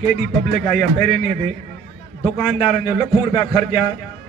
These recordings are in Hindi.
केडी पब्लिक आई आहे पहिरें ॾींहं ते दुकानदारनि जो लखों रुपया ख़र्चा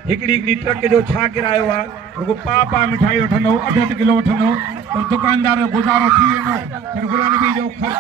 हिकिड़ी ट्रक जो छा किरायो आहे रुगो पा मिठाई वठंदो अधु किलो वठंदो तो दुकानदार जो गुज़ारो थी वेंदो फिर गुलाम नबी जो ख़र्च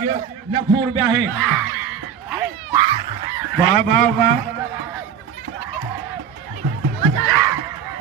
लखों रुपया है। वाह वाह वाह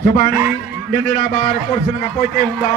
सुभाणे नंढड़ा ॿार कुर्सियुनि खां पोइते हूंदा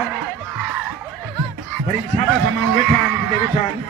वरी छापा सामान वेठा आहिनि वेठा आहिनि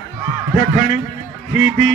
ॾखण शीदी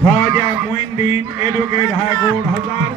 Khwaja Moinuddin advocate high court 1000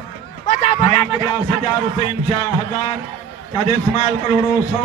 सजार हुसैन शाह 1000 काजे इस्माइल करोड़ो 100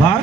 वाह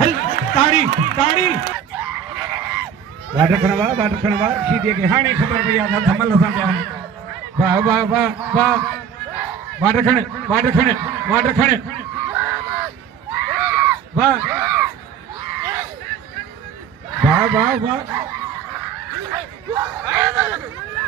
हल ताड़ी ताड़ी वाह शीदी के हाणे खबर पई आहे धमल सां पिया वाह वाह वाह वाह वाह वाह वाह वाह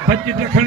बच्चे दखण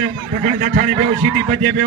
जाठाने पे शीदी बजे पे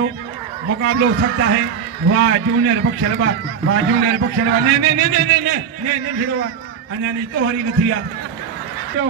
मुकाबलो सकता है। वाह जूनियर बख्शलवा वाह जूनियर बख्शलवा ने ने ने ने ने ने ने ने छिड़वा अन्या ने तो हरी नथी आ तो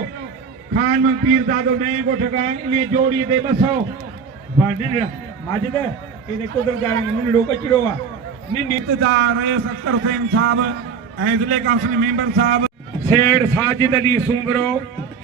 खान में पीर दादो नए को ठगा इने जोड़ी दे 200 वाह निंडा माजिद इने कुदरदार निंडो कचड़ो आ निंडितदार रईस अख्तर हुसैन साहब ए जिले काउंसिल मेंबर साहब सेठ साजिद अली सूमरो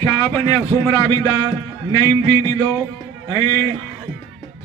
शाहबन सूमरा बिंदा नईमदीन इंदो ए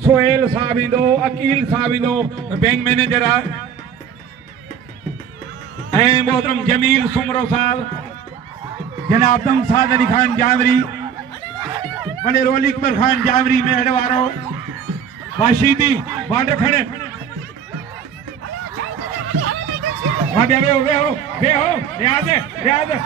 सोहेल साहब इंदो अकील साहब इंदो बैंक मैनेजर ए मोहतरम जमील सूमरो साहब जनाब तमसाद अली खान जावरी वडे रोली अकबर खान जावरी में हेडवारो वाशीदी वांड खड़े वाडे वेहो रियाज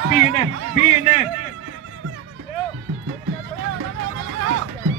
पीने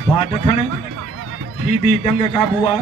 वाह दखण शीदी जंग काबूआ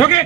रोके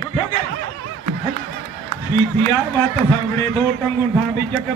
शीदिया बात सामने दो टंगुन था भी चक्कर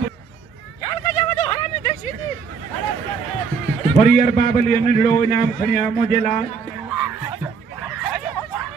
परियर बाबली नंढड़ो इनाम खणिया मुझे ला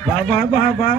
वाह वाह वाह वाह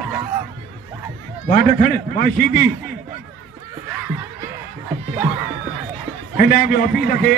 वाह दखण वाह शीदी हिंदा भी ऑफिस के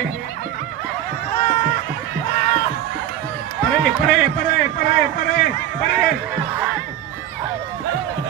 परे परे परे परे परे परे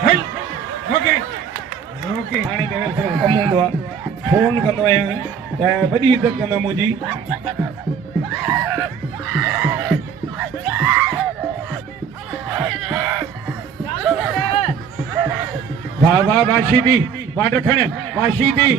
हेल ओके ओके हाणे देवर साहब कम हूंदो आहे फोन कंदो आहियां त वॾी इज़त कंदो मुंहिंजी वाह वाह वाशीदी वाह दखण वाशीदी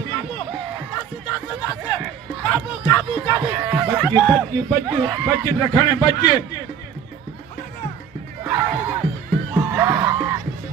बच दखण बच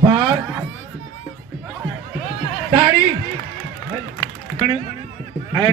बार ताड़ी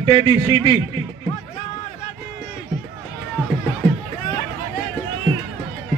टेडी सीधी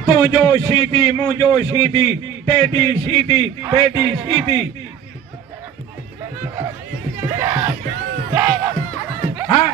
तुझो सीधी मुझो सीधी टेडी सीधी टेडी सीधी हाँ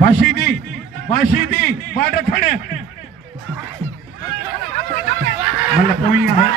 वाशीदी वाशीदी वाट खड़े मतलब कोई है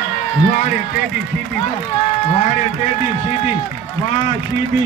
वाड़े टेडी सीधी वाड़े टेडी सीधी वाह सीधी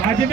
माजिद